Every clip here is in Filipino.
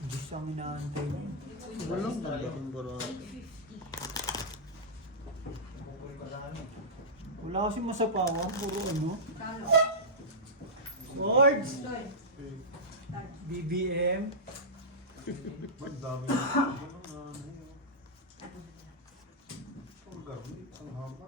Diyos ang inaantay niya. Walang talagang barata. Wala kasi masapawan, puro ano. Kalo. Swords! Lloyd. BBM. Ang dami na ano yun. Ang garlit, ang haba.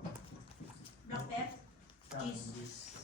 Black pep. Cheese.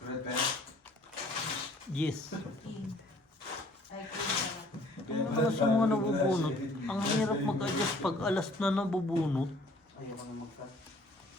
Red pen. Yes. King. Ay, king pala. Ang alas yung mga nabubunot. Ang hirap mag-adjust pag alas na nabubunot. Ayaw ka na magkat.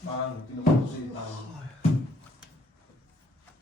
Paano? Tinupag ko sa iyo tao.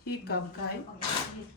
Hikab kay. Pag-ihit.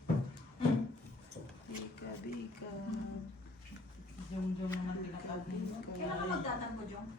Hikab, hikab. Jong naman pinakabi. Kailan ka magtatampo, Jong?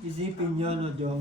Isipin niyo, no, Jong.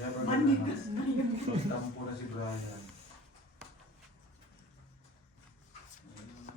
Never Manigas na yun. So, tampo na si Brian.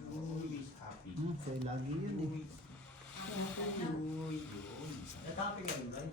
Always happy. Sa'yo lagi yun eh. Natapi ka rin, Bray?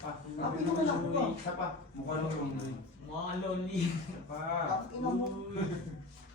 Happy naman ako pa. Isa pa. Mukha lang yung rin. Mga lonely. Isa pa.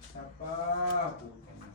Isa pa. Puta na.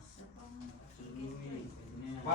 Sige, 4.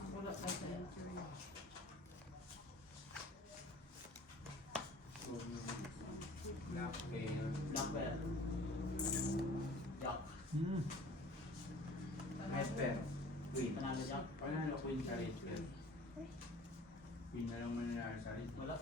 Ang ulat na sa entry. Black pen. Black bear. Jack. Red pen. Queen. Panalo, Jack. Panalo queen sa red pen. Queen na lang mananalo sa red pen. Wala.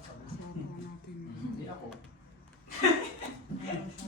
Hindi ako.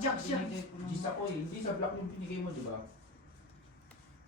Jack siya. Gis ako eh. Hindi sa black yung pinigay mo, di ba?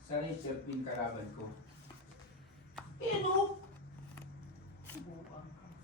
Sa red pen, queen kalaban ko. Ayan o!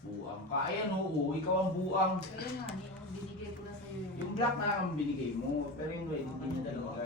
Buang ka. Ayan o, ikaw ang buang. Kaya nga, yung binigay ko na sa'yo Yung black na lang ang binigay mo, pero yung red hindi niya dalawa.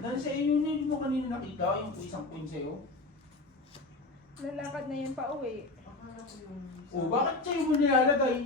Dahil sa iyo yun, hindi mo kanina nakita yung isang queen sa'yo. Lalakad na yan pa uwi. Akala ko yung... O, bakit sa'yo mo nilalagay?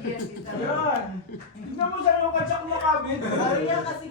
Bigyan kita. Yan! Tignan mo sa'yo yung katsak mo kabit. Kaya kasi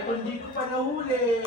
Kung di ko pa nahuli.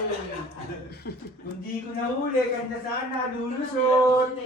Kung di ko nahuli, kanya sana, lulusot.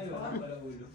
Walang ulo.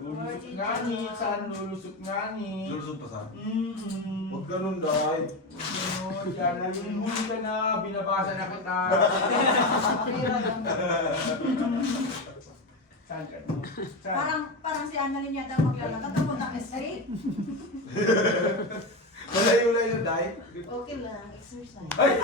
Lulusot nga ni, saan lulusot nga ni? Lulusot pa sa? Mm-hmm. Huwag ganun, Day. Yan, nalulunghuli ka na, binabasa na kita. Saan ka? Saan? Parang si Annalyn yata maglalakad. Tapos na straight. Malayo-layo, Day. Okay lang, exercise. Ay!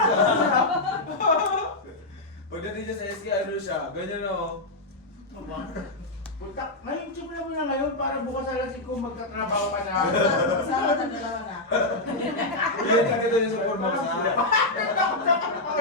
Pagdating niya sa SK, ano siya? Ganyan o. Putak, na-YouTube na mo na ngayon para bukas alas ko magtatrabaho ka na. Sama na dalawa na. Yan ka dito niya sa forma ko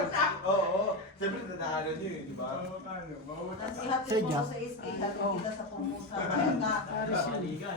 sa. Oo. Siyempre, nataanan niyo eh, di ba? Tapos ihatid mo ko sa SK, hatid kita sa pumusa.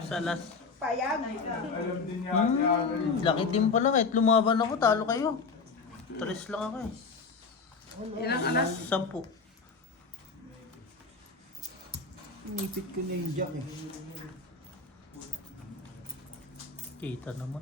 Sa last. Payag. Alam din niya. Laki din pala kahit lumaban ako, talo kayo. 3 lang ako eh. Ilang alas? 10. Inipit ko na yung jack eh. Kita naman.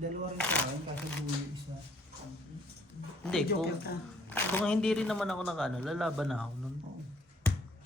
Dalawa rin sa akin, kasi buhay isa. Hindi, kung hindi rin naman ako nakano, lalaban na ako nun.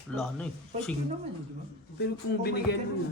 Wala na eh. Fight ko naman eh, di ba? Pero kung binigyan mo na.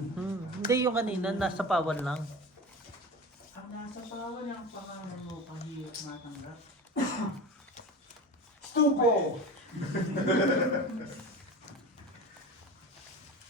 Hindi yung kanina, nasa pawan lang. Ang nasa pawan ang pangalan mo, pahirap matanggap. Stupo!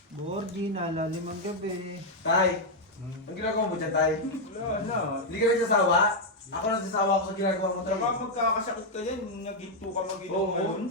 Borgi, nalalim ang gabi. Tay, ang ginagawa mo dyan, Tay? Wala na. Hindi ka nagsasawa? Ako nagsasawa ako sa ginagawa mo, Tay. Baka magkakasakit ka yan, nag-ginto ka mag-inom Oo. ngayon.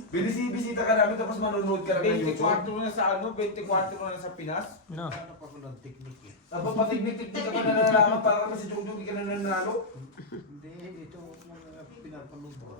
Bisita ka namin tapos manonood ka lang ng YouTube. 24 mo na sa ano, 24 mo na sa Pinas. No. Ano pa ko ng technique eh. Tapos patignik-tiknik ka pa na nalaman para kami sa Jungjung, hindi ka na nanalo. Hindi, ito mga pinapanood mo.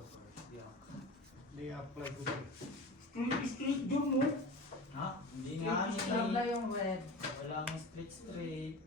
Hindi apply ko rin. Street yun mo. Ha? Hindi nga Wala yung red. Wala nga straight.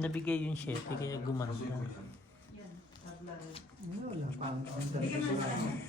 Nabigay yung 7 kaya gumanda. Yan, tabla red. Wala pa. Bigyan mo na sa kanya.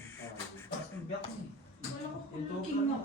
Tapos ang biyak niya. Wala ko kung king na.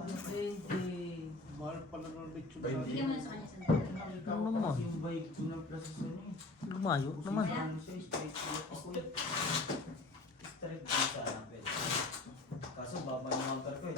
Mahal pala ng lechon. Bigyan mo na sa kanya sa Ano naman? Yung vibe ko ng processor niya. Lumayo naman. Ano siya, straight ako. Straight din sana pwede. Kaso babay naman ko eh.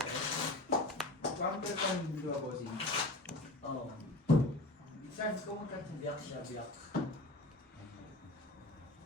Biyak siya, biyak.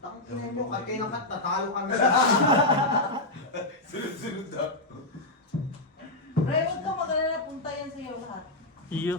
Tangkinan mo, kat kayo nakat, tatalo kami. Sunod-sunod daw. Ray, huwag ka mag-alala, punta yan sa'yo lahat. Iyo.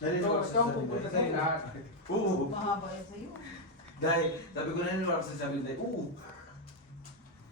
Naniniwala Ikaw ang pupunta sa lahat. Oo. Mahaba yan sa'yo. Dahil, sabi ko naniniwala sa sabi nila, oo.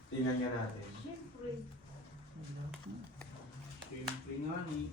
Tingnan nga natin. Siyempre. Siyempre nga ni.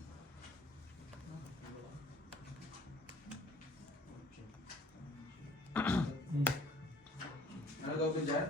Ano gawin dyan?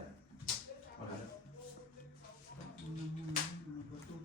Wala.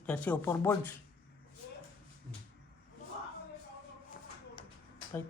Kasi upper boards. Right.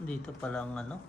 Dito palang ano.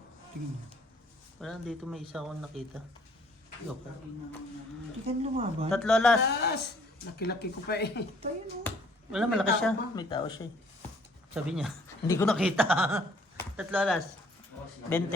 Wala, dito may isa akong nakita. Joker. Hindi ka lumaban. Tatlo last. Yes! Laki-laki ko pa eh. Tayo no. Wala, malaki siya. May tao siya eh. Sabi niya, hindi ko nakita. Tatlo last. 20.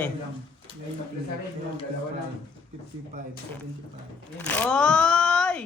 Sa rin yung dalawa lang. 55, 75. Oy!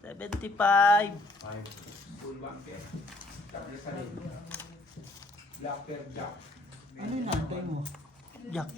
75. Five. Full bunker. Tapos sa rin. Black pair jack. Ano yung nantay mo? Jack.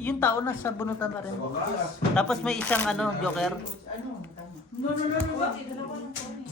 Yung tao na sa bunutan na rin. Sa wakas. Tapos may isang ano, joker. Ano? Tama. No, Forty, dalawa lang po eh.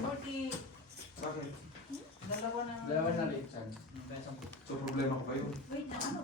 40, Bakit? dalawa ng... Dalawa na rin san. So, problema ko ba yun? Wait na, ano?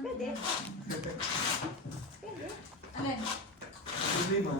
Pwede. Alin? Problema.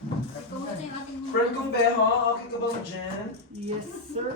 Ikaw mo yung ating... Friend kong Beho, okay ka bang dyan? Yes, sir.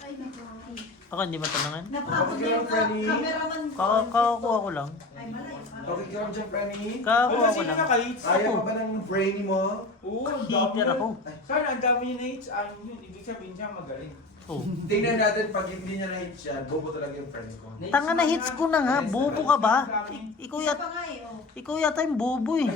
Ay, nagkakaki. Ako hindi matanangan. Napakot na yung Franny. cameraman ko. Kakakuha ko lang. Ay, malayo pa. Okay ka bang dyan, Franny? Kakakuha ko lang. Ayaw pa ba ng brainy mo? Oo, ang Heater dami ako. yun. Sana ang dami niya na hits. Ano yun? Ibig sabihin siya magaling. Oh. Tingnan natin pag hindi niya na-hit siya, bobo talaga yung friend ko. Tanga na hits ko na nga. Bobo ka ba? Ikaw Isa yata, pa nga eh, oh. ikaw yata yung bobo eh.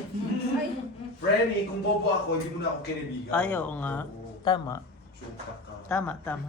Ay, Franny, kung bobo ako, hindi mo na ako kinibigan. Ayaw nga. Oo. Tama. Suka ka. Tama, tama.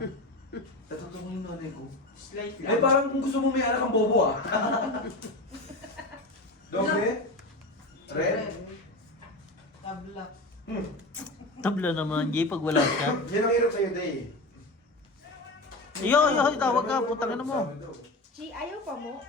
Natutong yung nanay ko. Slight Eh lang. parang kung gusto mo may anak ang bobo ah. Doble? Red? tabla. Tabla naman, Jay, pag wala siya. Yan ang hirap sa'yo, Day. Iyo, tawag ka. Putang ina mo. Chi, ayaw pa mo?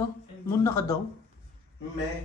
Oh, muna ka daw. Me.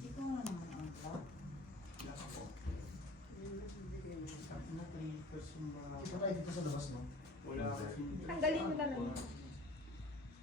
Ito nga naman ang cloud. Ito tayo dito sa labas, no? Wala kasi. Tanggalin mo na lang.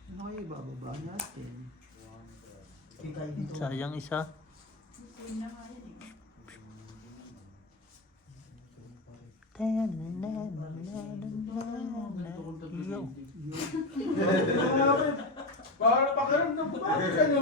Ano kayo ibababa natin? Hindi tayo dito. Sayang isa. Ito na nga yan eh. Yo. Para pakiramdam ko. Bakit ano?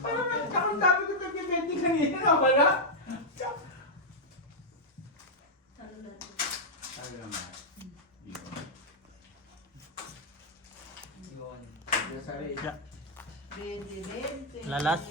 Parang ang dami ko nag-20 kanina. Wala. Talulan. Ano naman? Yun. Sorry. Yeah. 20. Lalas.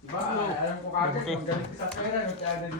Diba? Alam ko kagad, magaling ka sa pera. Nagkaya din.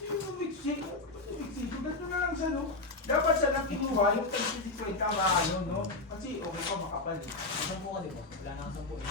Yung umiksi. Ganito na lang siya, no? Dapat siya nang kinuha yung tag-50 tama ano, no? Kasi okay pa makapal eh. Sampu ka, di ba? Wala na ang sampu eh.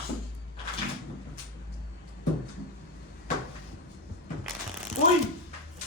Uy!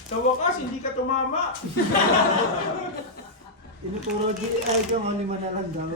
Sa wakas, hindi ka tumama. Tinuturo ay yung lima na lang daw.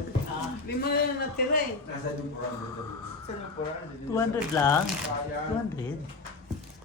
Lima na lang natira eh. Nasa yung program dito. Saan yung pura? 200 lang. Kaya. 200.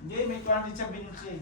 Hindi, may 200 sa binutsi eh.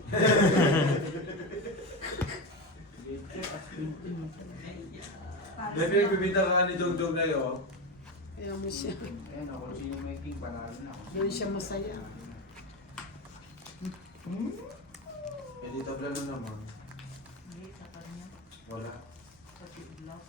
Dahil pinagbibinta ka ni Dogdog na yun. Ayaw mo siya. Ayan ako, sino may king, panalo na ako. Doon siya masaya. Eh di tabla na naman. Hindi, sa kanya. Wala. Sa tiglap.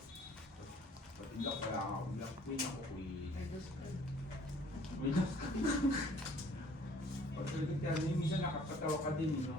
Patindak, wala nga ako. Black queen ako, queen. Ay, Diyos ko. Queen of Pag nagkakita niyo, minsan nakakatawa ka din, no?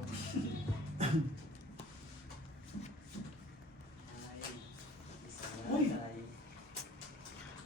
Uy!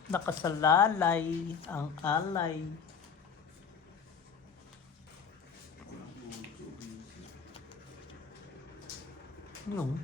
Nakasalalay ang alay. Yung.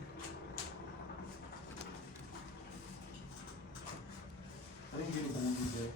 Ano yung ginugugod eh?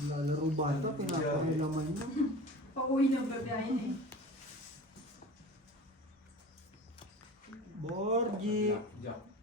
Lalaro ba ito? Pinapakailaman niya. Pauwi ng babae eh. Borgi.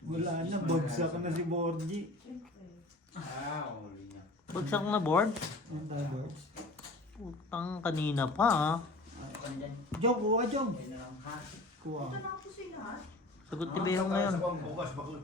Wala na, bagsak na si Borgi. Uli niya. Bagsak na board? Ang tayo. Putang kanina pa ha. Jong, kuha Jong. Kuha. Ito na po sila. Sagot ni Beho ngayon. Bukas, bakit?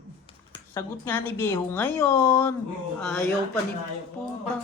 Sagot nga ni Beho ngayon. Ayaw pa ni putang.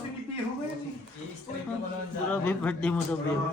Grabe birthday mo daw Beho.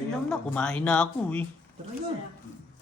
Alam na, kumain na ako eh. Tara yan.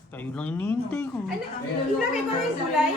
Kayo lang hinihintay ko. Ilagay ko na yung gulay.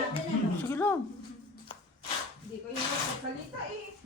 Sige lang. Hindi ko yung magsasalita eh.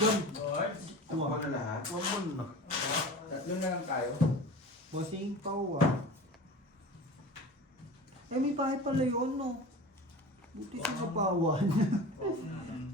Jong. Kuha na lahat. Tatlo na lang tayo. Bossing Pau Eh, may bahay pala yun, no? Buti sinabawan.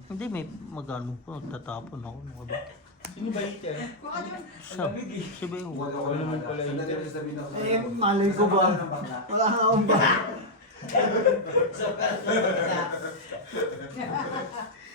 Hindi, may magano ko. Tatapon ako. Ano ka ba? Sino ba ito? Kuha dyan. Si Beho. Wala naman pala yun. Sandali, sabihin ako. Eh, malay ko ba? Wala nga akong ba?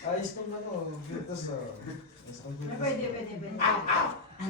Ayos kong ano, virtus na. Pwede.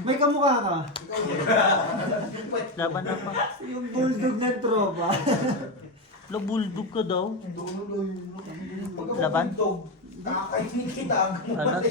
May kamukha ka. Laban na pa. Yung bulldog ng tropa. Lo, bulldog ka daw. Laban? Kakainin kita. Alas.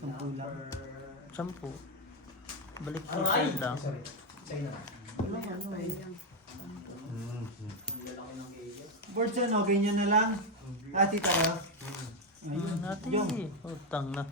Sampu lang. 10. Balik sa side lang. Sorry. Sa'yo na. Wala ano eh. Boards ano, ganyan na lang. Ati tayo. Ayun natin Jong. eh. Utang na.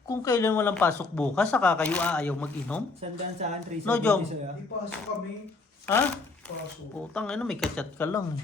Kung kailan walang pasok bukas, saka kayo ayaw mag-inom? Sandaan saan, Tracy? No, Jong. Ipasok kami. Ha? Pasok. Utang, ano, may kachat ka lang eh.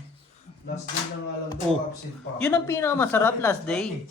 Last day na nga lang Oh. daw, absent pa. Yun ang pinakamasarap last day.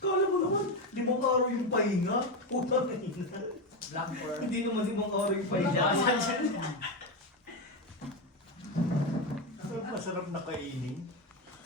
Kala mo naman, di mo karo yung pahinga. Utang na ina. Hindi naman di mo karo yung pahinga. Masarap na kainin.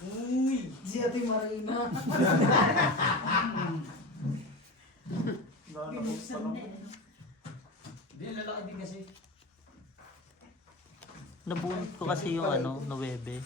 Uy, si Ate Marina. Binuksan na eh. Hindi, lalaki din kasi. Nabunot ko kasi yung ano, 9.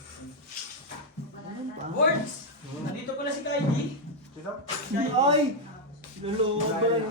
Words! Nandito pala si Kylie. Ay! Loloban.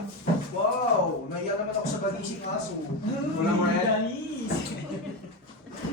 Wow! Nahiya naman ako sa bagising aso. Wala mo yan.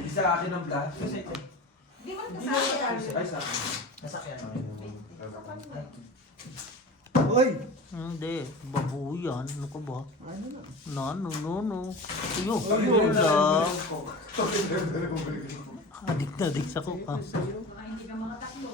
Isa akin ang black. Di ba kasama? Ay, sa akin. Nasakyan mo. Hoy! Hindi, babuo yan. Ano ka ba? Ano na? No. Tuyo, lang. Adik na adik sa kuka. Baka hindi ka makatakbo.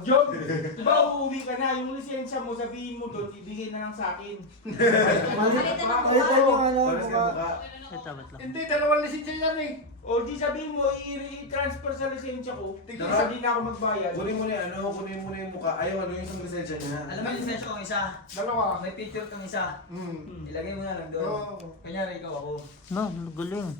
Job, di ba uuwi ka na, yung lisensya mo, sabihin mo doon, ibigay na lang sa akin. Palitan mo ano, Para sa mukha. mukha. Ito, wait lang. Hindi, dalawang lisensya yan eh. O di sabihin mo, i-transfer sa lisensya ko. Tignan, hindi na ako magbayad. Kunin mo na yung ano, kunin mo na yung mukha. Ayaw, ano yung isang lisensya niya. Alam mo yung lisensya kong isa, Dalawa. may picture kang isa. Hmm. Ilagay mo na lang doon. Oo. Kanyari ikaw ako. No, galing.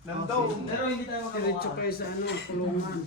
Nandaw. Pero hindi tayo magkakawa. sa ano, kulungan.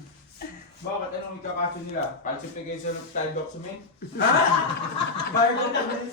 Bakit? Anong ikakaso nila? Falsification of child document? Fire document.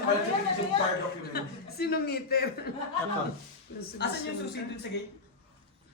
Falsification of fire document. Sino meter? Ito. Asan yung susi dun sa gate?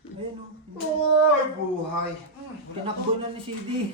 Ayun o. Oy, buhay. Tinakbo na ni CD.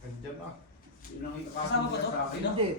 Andiyan na. Yun ang ikakaso Kasama ba nila to? sa akin. Hindi.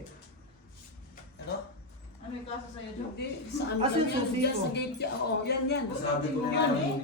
Ano? Ano yung kaso sa'yo, Joe? Sa ano Asan yan? susi Yan ko? sa gate yan. Oo, yan. Sabi ko Yan, na eh.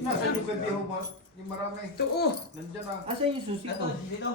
Nasa lupad yung yung marami. Ito, oh. Nandiyan na. Asan yung susi Ito, ko? dito.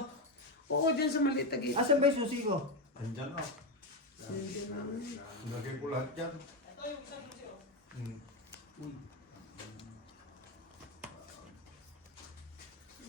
Oo, dyan sa maliit na gate. Asan ba yung susi ko? Andyan na. Yan lang. Lagay ko lahat yan. Ito yung isang susi, oh.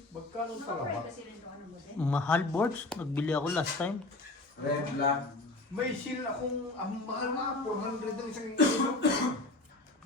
Magkano Naka-pray talaga? kasi rin ito, ano mo din? Mahal boards. Nagbili ako last time. Red, black. May seal akong, ang mahal na, 400 ang isang kilo.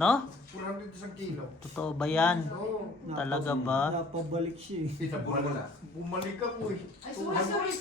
No? 400 isang kilo. Totoo ba yan? Oo. Talaga ba? Napabalik siya eh. Sa buwan mo na. Bumalik ako eh. Ay, sorry.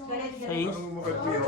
Galit. Ay, Ano mo kay Pio?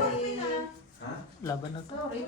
Ha? laban na to. Sorry.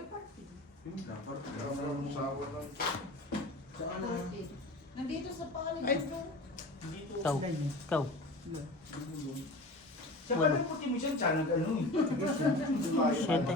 Dapat. Meron ng sawa lang. Saan na? Nandito sa palit. Ay. Ikaw. Ikaw. Siya pa rin puti mo siya, siya nag-ano eh. Siyete.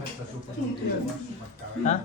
Ha?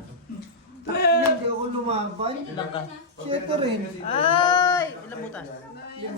Hindi ako lumaban. Ilan ka? 7 rin. Ay! Ilang butas? 5.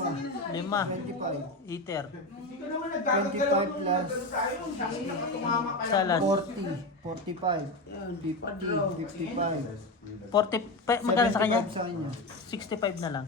5. 25. Iter. Hindi ka naman nagkakagalaw 25 plus. nung tayo. Sabi na katumama ka lang. Salas. 40. 45. Yan, di pa di. 55. 40. Magkano sa kanya? 75 sa kanya. 65 na lang.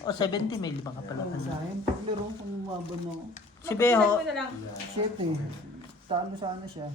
O 70, may 5 ka pala. Sa akin, paglaro kung lumaban ako. Si Beho, 7. Talo sana siya.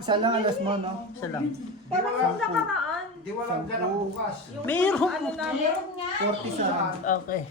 Isa lang alas mo, no? isa lang. Parang yung nakaraan. Di walang ganang bukas. Meron. Ano namin? Meron nga. 40 sa akin. Okay.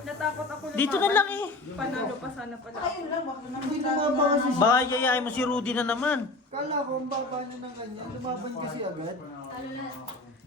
Natakot ako Dito na lang eh. Panalo pa sana pala. Ayun lang, wag na Hindi lumaba kasi siya. Baka yayain mo si Rudy na naman. Kala ko, ang baba niya ng ganyan. Lumaban kasi agad.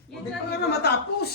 Yun Hindi lang pa nga matapos.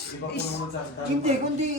Hindi,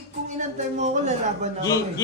kung inantay mo ako, lalaban na G, ako. G.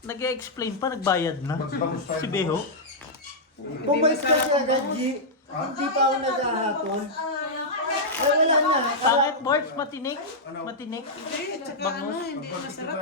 Nag-explain pa, nagbayad na. Si Beho. Pumayos kasi agad, G. Hindi pa ako naghahatol. Ay, wala na. Bakit, Boards? Matinik? Matinik? Hindi, tsaka ano, hindi masarap.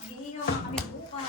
Mag-iihaw na kami bukas.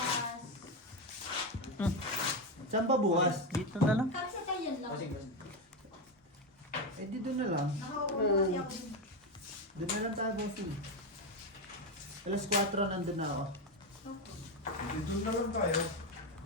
Saan pa bukas? Dito na lang. Kami sa Italian lang. Eh, dito na lang. Nakauwi ako dun. Doon na lang tayo, bossing. Alas 4 nandun na ako. Dito na lang tayo.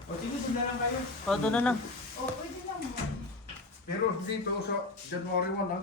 O sige, doon na lang kayo. O, doon na lang. Oh, pwede naman. Pero dito sa January 1 ha,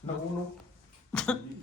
naguno.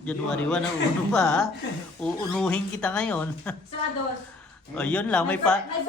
January 1 na uno pa ha. Uunuhin kita ngayon. Sa dos. O, yun lang. May birthday.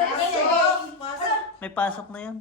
may pasok na yun.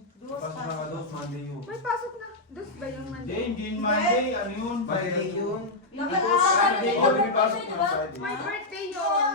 May pasok na. Dos ba yung Hindi, Monday? hindi yun Monday. Ano yun? Monday yun. Sunday. May pasok na Friday. My birthday yun.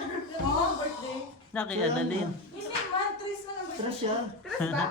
Nakiadalin. Hindi man, Tris na lang. Stress siya. Tres ba?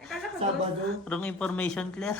Akala ko dos. Sabado. Wrong information, Claire.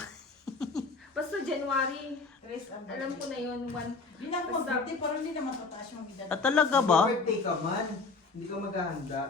Basta January. Tris ang Alam ko na yun. Hindi na ako mag-birthday, pero hindi naman tataas yung edad. At talaga ba? Birthday ka man. Hindi ka maghahanda.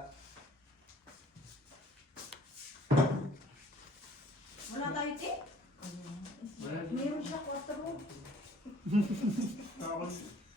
Wala tayo, Ti? Meron siya 4.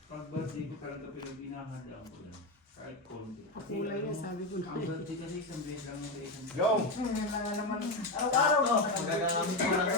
Pag birthday ko talaga pinag-inahandaan ko yan. Kahit konti. Kulay yan, sabi ko na. Ang birthday kasi isang beses lang yung isang beses. Yo! Araw-araw. Magagamit ko lang.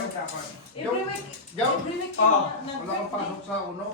Every week. Yo! Every week. Ah, Wala kang pasok sa uno.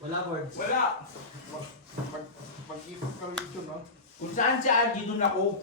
Wala, Boards. Wala! Mag-ikot ka dito, no? Kung saan si Argy, doon ako.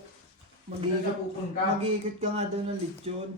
Mag-iikot Pupunta. mag-iikot ka nga daw ng lechon.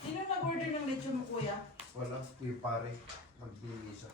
Sino nag-order ng lechon mo, kuya? Wala, kuya pare. Magbibisa.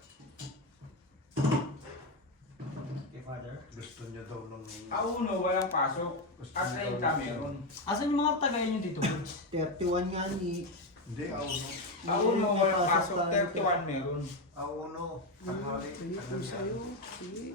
Kay Father. Gusto niya daw ng... Auno, walang pasok. At 30 meron. Asan yung mga tagay nyo dito? 31 nga ni. Hindi, auno. Auno, walang pasok. 31 meron. Auno. Tanghali. Sige po sa'yo. Sige.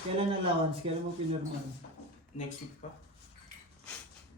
Kailan allowance? Kailan mo pinirman? Next week pa.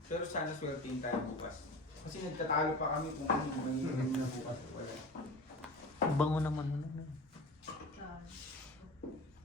Pero sana swertein tayo bukas. Kasi nagtatalo pa kami kung ano yung mangyayari na bukas. Wala. Bango naman.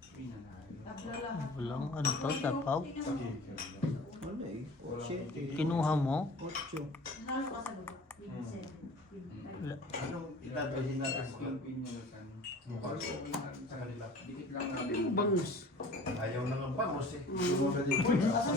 Pinanalo. Walang ano to, tapaw. Wala eh. Wala. 7. Kinuha mo. 8. Nalo ka sa lupa. Wala. Anong idadalhin natin Tapos yung pinyos, ano. bukas? Sa kanila. Dikit lang natin. Yung bangus. Ayaw na ng bangos eh. Asan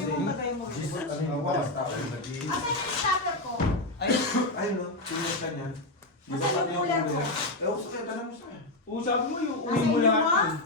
yung mga tagay mo? Walas tao. Asan yung stopper ko? Ayun no, tingnan ka niyan. Asan yung cooler ko? Ewan ko kaya tanong mo sa akin. Usap mo yung uwi Nasa mo inyo lahat ha? yun.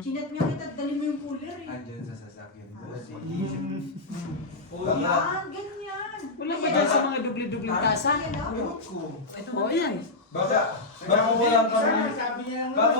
Sinat niya kita, dali mo yung cooler eh. Andyan sa sasakyan mo. O Yan, ganyan. Wala ba dyan sa mga dubli-dubling tasa? Yan daw. Ewan ko. O, yan. Baka wala kami. Sabi niya Baka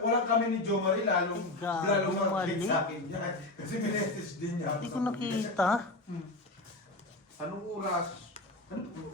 wala kami ni Jo Marie lalong Gago, mag-click mali. sa akin yan. Kasi minessage din niya. Hindi ko nakita. Anong oras?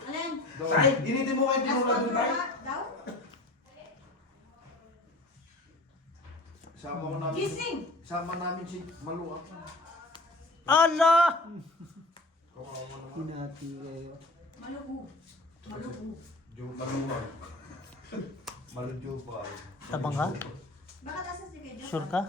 Alin? Tay, initin mo kayo Last tinulad one doon tayo. daw? Sama ko namin. Gising! Sama namin si Maluak. Ala! Hinati kayo. Maluko. Maluko. Maluak. Malujo pa. Tabang ka? Bakit asa si Kedyo? Sure ka?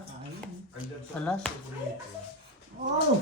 Andyan sa Alas? Oh!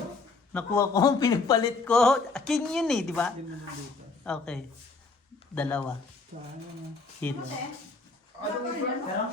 Nakuha ko ang pinagpalit ko. King yun eh, di ba? Hindi mo na dito. Okay. Dalawa. Sayang. Hits. Ano yung friend?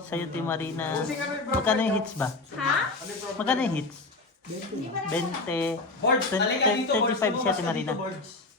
Sa'yo, Ti Marina. Magkano yung hits ba? Ha? Magkano yung hits? 20. 20. Boards, halika dito. 35 siya, Ti Marina.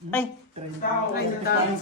Ay! 30. Tao. Ay, Wala dami.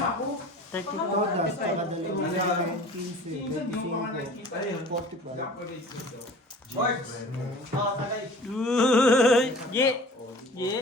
ako. Todas, tsaka dalawang 15, Minsan yung mga 25, nakikita yun, 45. evaporate ko daw. Sports. Oo, tagay. Uy! Ye! Ye!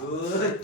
Good.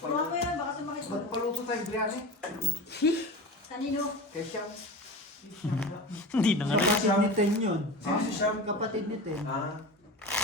Kuha ko yan, baka sumakit mo. Magpaluto tayo biryani. Kanino? Kaya siya. Hindi na nga rin. Kapatid ni Ten yun. Sino si Sharp? Kapatid ni Ten. Ah,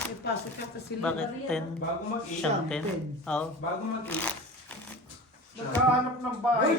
May pasok ka kasi. Bakit 10? Bago mag-8, Siyang 10? Oo. bago mag-8, nagkahanap ng bahay.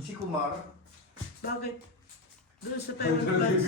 Si Kumar. Bakit? Doon sa Taiwan Flats.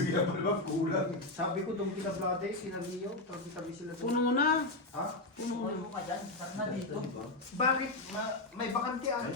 kulang. Sabi ko doon kina Blade, kina Rio. Tabi-tabi sila doon. Puno na. Ha? Puno na. mo ka dyan. Parang na dito. Bakit? May bakante ah.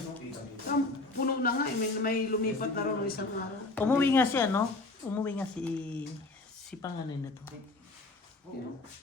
Puno na nga. May lumipat na raw ng isang araw. Umuwi nga si ano? Umuwi nga si pangalan nito.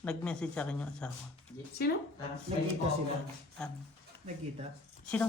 Nag-message sa akin yung asawa. Sino? Nagkita sila. Ano? Nagkita. Sino?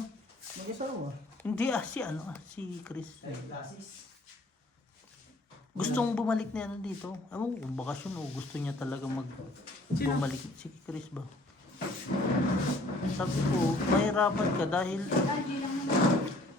Mag-asawa. Hindi si Chris. Gustong bumalik na yan dito. Ewan ko kung bakasyon o gusto niya talaga bumalik. Si Chris ba? Sabi ko, mahirapan ka dahil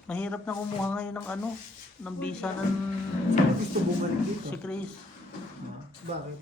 mahirap na kumuha ngayon ng ng visa ng Sino gusto bumalik dito? si Chris. Bakit?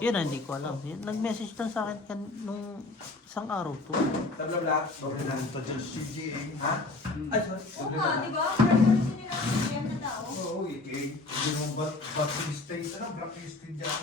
Yun na, hindi ko alam. Yun, nag-message lang sa akin nung isang araw to. Tabla black. Doble na. Ha? Ay, sorry. Oo nga, di ba? Pero kasi nila yan na tao. Oo, iking. Hindi mo blacklisted. Ano? Blacklisted dyan.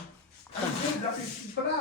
Ano? Blacklisted pala.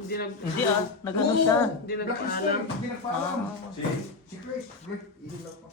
Hindi nag... Hindi nag-ano siya. Hindi Blacklisted. nagpaalam. Hindi nagpaalam. Si? Si Chris. Wait, hindi lang pa.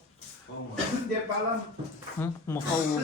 Oo nga. Hindi nagpaalam.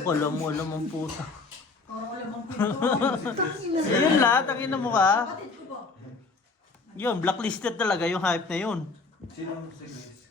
Alam mo ang puta. Oo, alam mong pinto. Yun lang, tangina mo ka. Kapatid ko ba? Yun, blacklisted talaga yung hype na yun. Sino si Chris?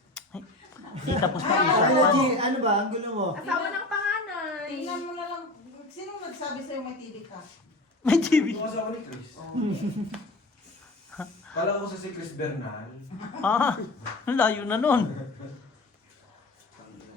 Hindi, tapos na Ano, usapan. G? Ano ba? Ang gulo mo? Asawa ng panganay. Tingnan mo na lang. Sinong nagsabi sa'yo may TV ka? May TV. Yung asawa ni Chris. Kala ko sa si Chris Bernal. Ang layo na nun. Ang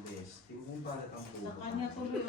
best. Tingnan mo pala ang Sa puto. kanya tuloy.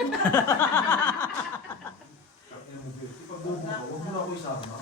Huwag mo na ako isama.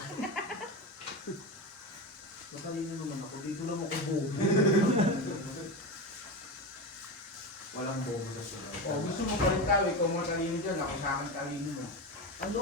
Matalino naman ako. Dito lang ako buo. Walang bobo sa sila. Oh, gusto mo pa rin tayo, ikaw matalino dyan, ako sa akin talino mo. Ano?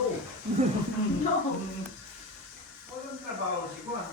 Walang trabaho si Juan.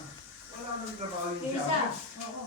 Wala nang trabaho yung Isa. siya. Oo.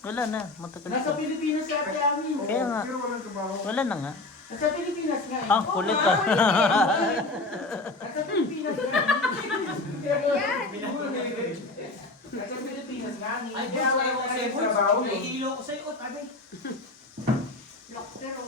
Wala na, matagal Nasa na. Pilipinas si Ate Amin. Kaya nga, Pero walang trabaho. wala na nga. Nasa Pilipinas nga. Ah, kulit ka. Nasa Pilipinas nga. Kasi Pilipinas nga, Ay, hindi boss, ako ayaw ko sa'yo, boss. trabaho. Nahihilo ko sa'yo, tagay. Pero,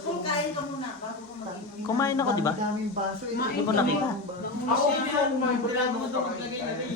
kung kain ka muna bago ka mag-inom. Kumain ako, di ba? Daming baso. eh. Hindi mo nakita. Ako hindi ako kumain, Wala wala mo mo doon, ito. tagay na rin.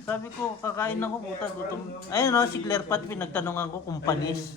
Sabi ko, kakain ako, puta, gutom. Ayun o, si Claire Pat, pinagtanungan ko kung panis.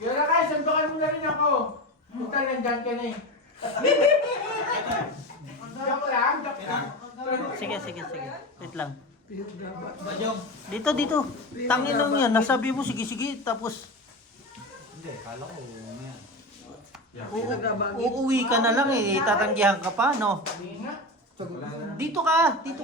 Kaya na kayo, sandukan mo na rin ako. Punta nandyan ka na eh. Joke lang, joke lang. Sige. Wait lang. Bajong. Dito. Tangin lang yan. Nasabi mo, sige. Tapos, Hindi, kala ko. uuwi ka na lang eh. Tatanggihan ka pa, no? Hindi nga. Dito ka. Dito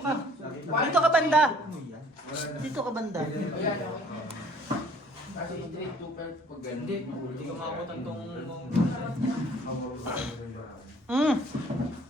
ka banda. Dito ka banda. Ayan, okay. Kasi straight to pag ganun. Hindi ko makutan tong...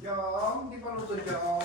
Jong, di pa luto Jong.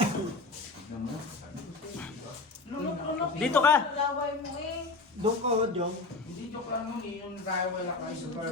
Lunok-lunok. Dito ka. Laway mo eh. Doon ka, Jong. Hindi joke lang nun eh, yung tayo wala kayo super.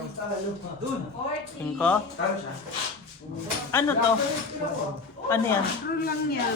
Doon. 40. Tingko. Talo siya. Ano to? Ano yan? Pero lang yan.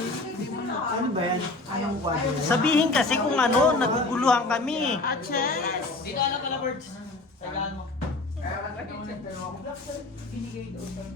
Ano ba yan? Anong kwadro? Sabihin kasi kung ano, naguguluhan kami. Aches. Dito alam ka na, Birds. Tagaan mo. Kaya ka naman nagtanong ako, binigay doon.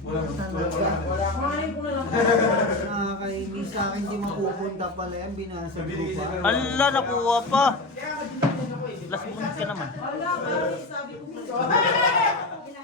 Wala. Wala ko. Kuhanin ko na lang. Nakakainis sa akin, di mapupunta pala yan. Binasag ko pa. Ala, nakuha pa. Kaya ka dinigyan ako eh. Last minute ka naman. Wala, pare. Sabi ko dito.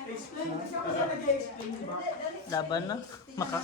Explain kasi ako sa nag-explain, di ba? Laban na.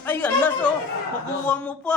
Ay, alas oh. Makuha mo pa.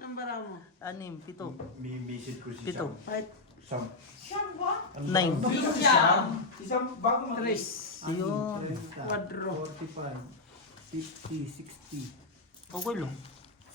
Nambara mo. 6, 7, Binibisit ko 7, Kahit Siyam ba? 9. Isang bago mag- tres. Ayun. Quadro. 45, 50, 60. Okay lang.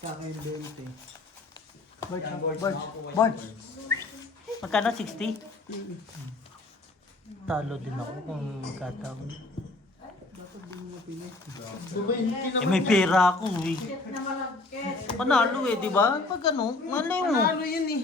Sa akin, 20. Birds. Magkano? 60? Talo din ako kung kataon. Diba, hindi Eh may pera ako eh. Kit na malagkit. Panalo eh, di ba? Pag ano, malay mo. Ano yun eh?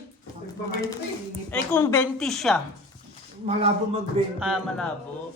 Eh kung 20 siya, malabo magbenta. ah malabo.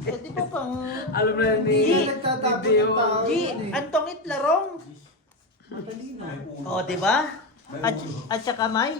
Eh di ba pang... Alam na Hindi ni... na nagtatapon ng tao. G, antong itlarong. O, di ba? At saka may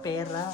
pera.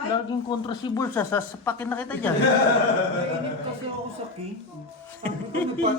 Laging kontra si Bursa, sasapakin na kita dyan. Mainit kasi ako sa cake.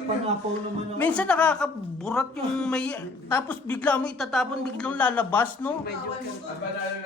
Panapaw naman ako. Minsan nakakaburat yung may... Tapos bigla mo itatapon, biglang lalabas, no?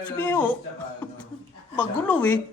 Si Beo, magulo eh.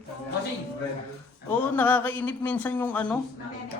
Oo, nakakainip minsan yung ano,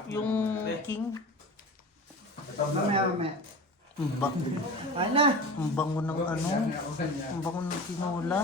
yung king. Mamaya. Ang ba- Ay na. ang bango ng ano, ang bango ng tinola.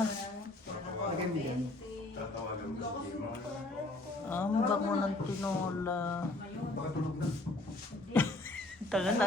Ang bango ng tinola. Tagal na.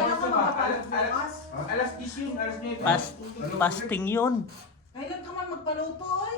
Alas 10 yun, alas 9. Fasting yun. Kailan ka man magpaluto, oy?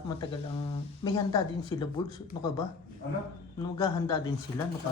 Matagal ang... May handa din sila, Bulls. Ano ka ba? Ano? Naghahanda din sila. Ano ka?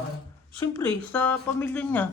Siyempre, sa pamilya niya.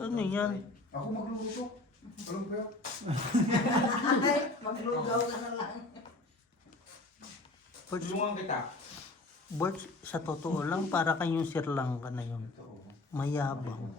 Ano yan? Ako magluluto. Alam ko yan. Maglugaw ka na lang. Bulls, Tulungan kita. Bulls, sa totoo lang, para kayong Sri Lanka na yun. Mayabang.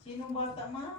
Sinong bata man?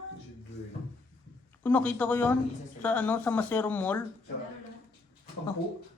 Kung nakita ko yun, sa ano, sa Masero Mall.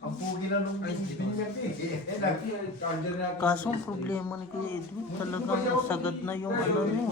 Ang pugi na nung binyag eh. Kaso ang problema ni Kuya Edwin, talagang sagad na yung ano niya.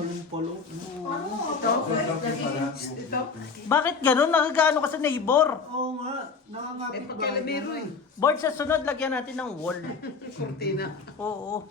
Bakit ganun? Nakagaano ka sa neighbor? Oo nga. May Nakangapit ba? pagkalamero eh. Board sa sunod, lagyan natin ng wall. Kurtina. Oo.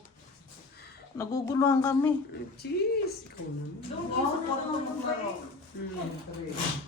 Naguguluhan kami. Cheese. Ikaw naman. Doon kayo sa kwarto maglaro.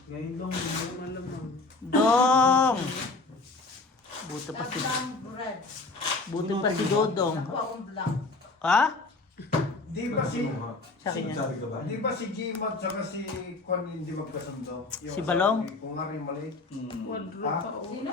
Ngayon lang. Malamang. Dong! Buti pa si, Bread. buti pa si Dodong. Ako akong black. Ha? Di ba si... Sa akin yan. Di ba si Gmat saka si Kwan hindi magkasundo? Yung Si Balong? Kumar yung maliit. Quadro Ah? pa oh. Sino?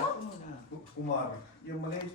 Kumar. Yung maliit.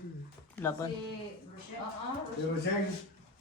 Laban. Oo. Si Rosel.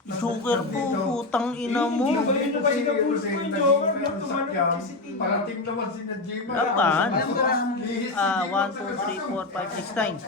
Joker po, putang ina mo. Hindi ba yun na kasi napuso ko yung Joker na tumalong parating naman si na Gmat. Laban. Lihis si Ah, Gmat 1, saka 2, 3, 4, 5, 6, 9.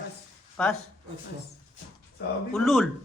Pass. Sabi ko, Ulul.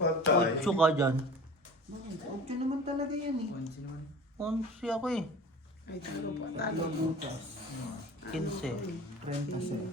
patay. 8 ka dyan. Ocho naman talaga yan eh. 11 ako eh. Ay, talo pa. Talo. 15. 30.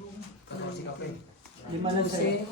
Lima na sa'yo.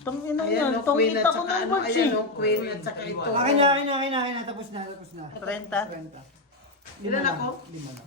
Tang ina Ayan yan. o, Tong queen ita at ko saka ng ano. words Ayan eh. o, queen at saka ito. Akin na. Tapos na. 30. 30. Ilan ako? Lima na.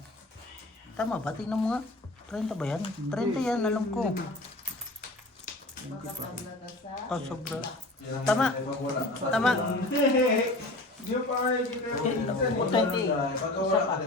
Tama ba? Tingnan mo nga. 30 ba yan? 30 yan, alam ko. Oh, sobra. Tama. Tama. Hindi pa kayo kita. O, 20.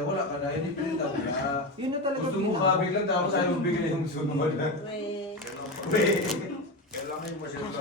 Wala ka na, hindi pinitang ka. Yun na talaga. Gusto mo kabig lang, tapos ayaw mo bigay yung sunod. Kailangan yung masyadong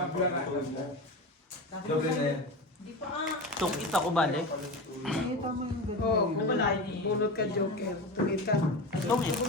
Doble na yan. Di pa nga. Tong ita ko bale. Eh, tama yung ganun. Oh, bunot ka, Joker. Tumita. Tong ita.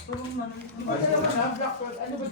Tulong man. Ano ba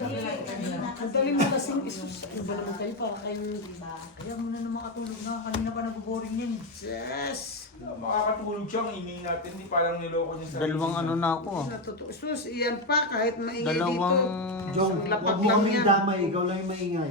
Ang dali mo kasing isus. Ano ba naman kayo para kayo, di ba? Kaya mo na naman makatulog na. Kanina pa nag-boring yan. Yes! Makakatulog siya ang ingay natin, hindi parang niloko niya sa Dalawang ano na ako. ah. Natutuwa. Sus, iyan pa, kahit maingay Dalawang... dito. Jong, Lapag wag mo lang kami yan. damay. Ikaw lang yung maingay.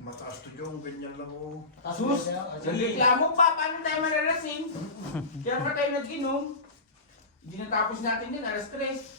Mataas to Jong, ganyan lang oh. Sus! Nagreklamo pa, paano tayo malalasing? Kaya pa tayo nag-inom. Hindi natapos natin din, alas 3.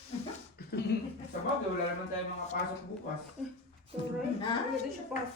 Sa bagay, wala naman tayo mga pasok bukas. Matigas,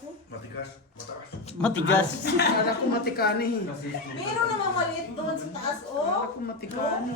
mataas. Matigas. Kala ko matikani. Meron namang maliit doon sa taas, Kala oh. ko matikani.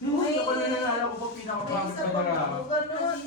Nung ako na nalala ko pag pinakapangit na barako. Ganun.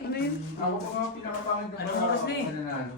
Ano yun? Ako pa nga pinakapangit na Anong barako. oras na eh? Nanalo.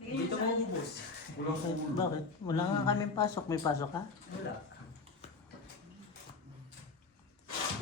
Dito mo ubos. Kulang po ulo. Bakit? Wala nga kaming pasok. May pasok ka? Wala.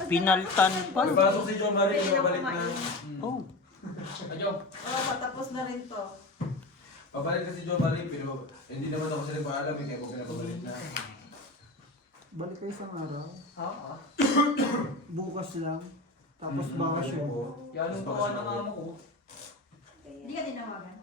Pinaltan pa. Pagpasok si John Marie, balik na. Oh. Adyo. Oh, patapos na rin to. Pabalik kasi Joe Marie, pero hindi naman ako sila paalam, kaya ko pinapabalik na. Balik kayo isang araw. Oo. Bukas lang. Tapos bakasyon. Yan ang tuwa ng amo ko. Hindi ka tinawagan.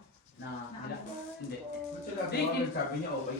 Hindi. Ba't sila tumawag? Sabi niya, okay.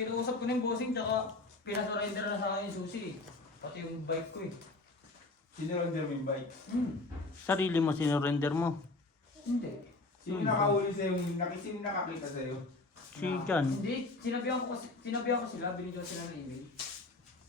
Kinausap ko na yung bossing, tsaka pinasurrender na sa akin yung susi eh. Pati yung bike ko eh. Sinurrender mo yung bike. Sarili mo, sinurrender mo. Hindi. Sino nakahuli sa'yo? Sino nakakita sa'yo? Si Jan. Hindi, sinabihan ko sila, binigyan sila ng email.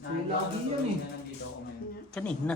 Sila lagi yun eh. Na nandito ako ngayon. Kanina.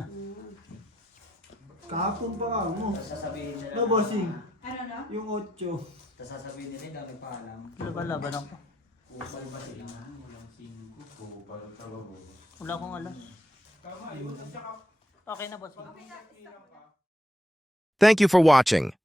Kahapon pa ka mo. Tapos sasabihin nila. No, bossing. Ano no? Yung 8. Tapos sasabihin nila, dami pa alam. Laban ako. Kupal ba sila? Walang 5 po, parang trabaho. Wala akong alas. Tama yun. At saka, Okay na, boss. Okay na. ilang ka. Thank you for watching.